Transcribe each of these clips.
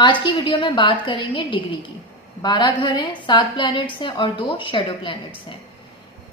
आज की वीडियो में बात करेंगे डिग्री की। 12 घर हैं, 7 प्लैनेट्स हैं और 2 शेडो प्लैनेट्स हैं।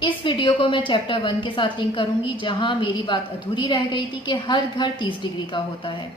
इस वीडियो को मैं चैप्टर 1 के साथ लिंक करूंगी, जहां मेरी बात अधूरी रह गई थी कि हर घर 30 डिग्री का होता है।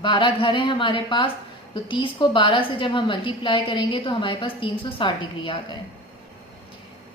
12 घर हैं हमारे पास, तो 30 को 12 से जब हम मल्टीप्लाई करेंगे तो हमारे पास 360 डिग्री आ गए।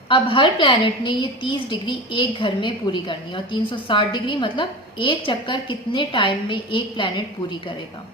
अब हर प्लैनेट ने ये 30 डिग्री एक घर में पूरी करनी है और 360 डिग्री मतलब एक चक्कर कितने टाइम में एक प्लैनेट पूरी करेगा।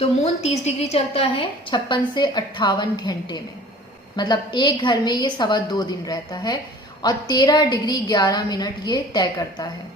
तो मून 30 डिग्री चलता है 56 से 58 घंटे में, मतलब एक घर में ये 2.25 दिन रहता है और 13 डिग्री 11 मिनट ये तय करता है।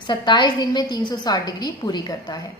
27 दिन में 360 डिग्री पूरी करता है।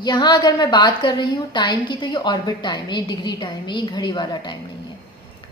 यहाँ अगर मैं बात कर रही हूँ टाइम की, तो ये ऑर्बिट टाइम है, डिग्री टाइम है, ये घड़ी वाला टाइम नहीं है।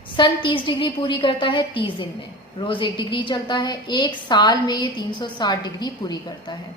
सन 30 डिग्री पूरी करता है 30 दिन में, रोज 1 डिग्री चलता है। एक साल में ये 360 डिग्री पूरी करता है।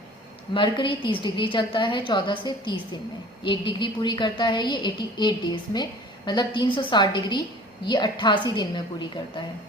मरकरी 30 डिग्री चलता है 14 से 30 दिन में, 1 डिग्री पूरी करता है ये 88 डेज में, मतलब 360 डिग्री ये 88 दिन में पूरी करता है।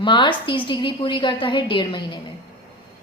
मार्स 30 डिग्री पूरी करता है 1.5 महीने में,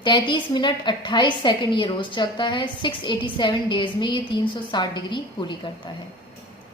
33 मिनट 28 सेकंड ये रोज चलता है। 687 डेज में ये 360 डिग्री पूरी करता है।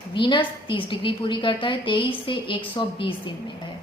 वीनस 30 डिग्री पूरी करता है 23 से 120 दिन में है।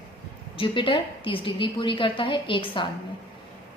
जुपिटर 30 डिग्री पूरी करता है 1 साल में,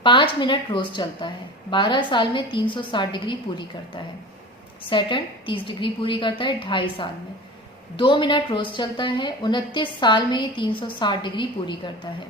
5 मिनट रोज चलता है। 12 साल में 360 डिग्री पूरी करता है। सैटर्न 30 डिग्री पूरी करता है 2.5 साल में, 2 मिनट रोज चलता है। 29 साल में ये 360 डिग्री पूरी करता है।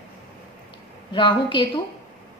राहु केतु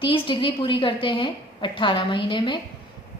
30 डिग्री पूरी करते हैं 18 महीने में,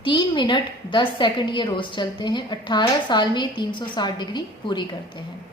3 मिनट 10 सेकंड ये रोज चलते हैं। 18 साल में 360 डिग्री पूरी करते हैं।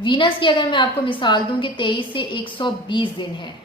वीनस की अगर मैं आपको मिसाल दूं कि 23 से 120 दिन है।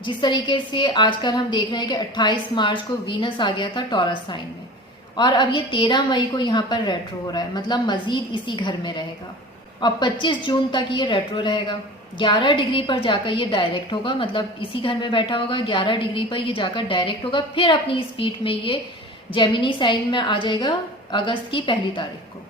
जिस तरीके से आजकल हम देख रहे हैं कि 28 मार्च को वीनस आ गया था टॉरस साइन में और अब ये 13 मई को यहाँ पर रेट्रो हो रहा है, मतलब मजीद इसी घर में रहेगा और 25 जून तक ये रेट्रो रहेगा। 11 डिग्री पर जाकर ये डायरेक्ट होगा, मतलब इसी घर में बैठा होगा। 11 डिग्री पर ये जाकर डायरेक्ट होगा, फिर अपनी स्पीड में ये जेमिनी साइन में आ जाएगा अगस्त की 1 तारीख को।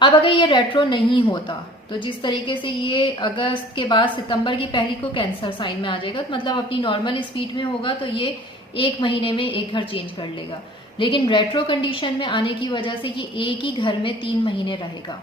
अब अगर ये रेट्रो नहीं होता तो जिस तरीके से ये अगस्त के बाद सितंबर की 1 को कैंसर साइन में आ जाएगा, तो मतलब अपनी नॉर्मल स्पीड में होगा, तो ये 1 महीने में एक घर चेंज कर लेगा। लेकिन रेट्रो कंडीशन में आने की वजह से ये एक ही घर में 3 महीने रहेगा।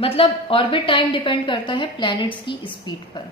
मतलब ऑर्बिट टाइम डिपेंड करता है प्लैनेट्स की स्पीड पर।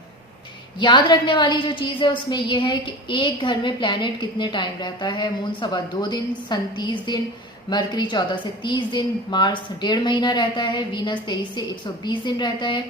याद रखने वाली जो चीज है उसमें यह है कि एक घर में प्लैनेट कितने टाइम रहता है। मून 2.25 दिन, सन 30 दिन, मरकरी 14 से 30 दिन, मार्स 1.5 महीना रहता है, वीनस 23 से 120 दिन रहता है,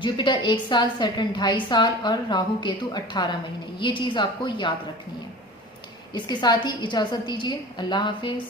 जुपिटर 1 साल, सैटर्न 2.5 साल और राहु केतु 18 महीने। ये चीज आपको याद रखनी है। इसके साथ ही इजाजत दीजिए। अल्लाह हाफिज।